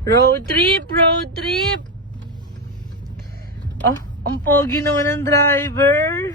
Road trip, road trip. Ah, ang pogi naman ng driver.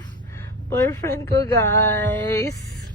Boyfriend ko, guys.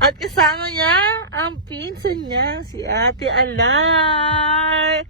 At kasama niya, ang pinsan niya, si Ate Alay.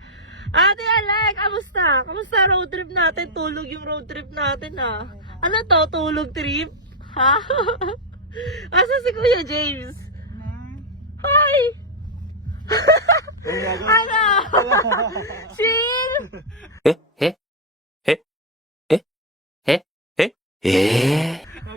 Ate Alay, kamusta? Kamusta road trip natin? Tulog yung road trip natin, ah. Ano to? Tulog trip? Ha? Asa si Kuya James? Hi! Ano? Chill!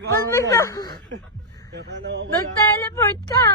Ba't bigla? Nag-teleport ka?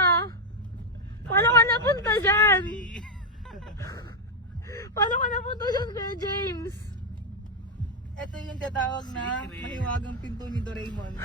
Paano ka napunta dyan? Paano ka napunta dyan, Kuya James? Ito yung tatawag na mahiwagang pinto ni Doraemon.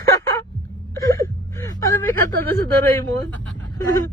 Ano may kanta na sa Doraemon? Ang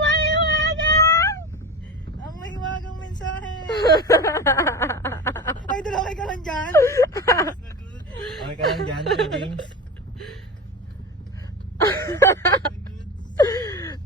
mahiwagang! Ang mahiwagang mensahe! Ay, okay ka lang dyan? Okay ka lang dyan, James?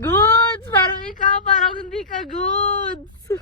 Goods! Parang ikaw, parang hindi ka goods!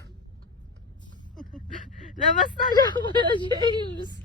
Labas na siya, Kuya James!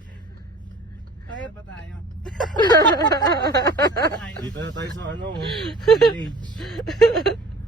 Kaya pa tayo. Dito na tayo sa village.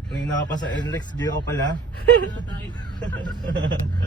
Kanina ka pa sa NLEX, di ako pala.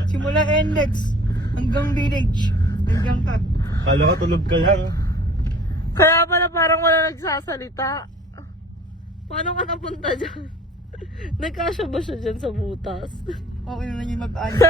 Simula index hanggang village. Nandiyan ka. Kala ka tulog ka lang. Kaya pala parang wala nagsasalita. Paano ka napunta dyan? Nagkasya ba siya dyan sa butas? Okay na lang yung mag-aano.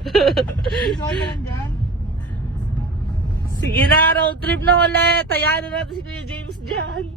Okay ka lang dyan? Sige na, road trip na ulit. Hayaan na natin si Kuya James dyan.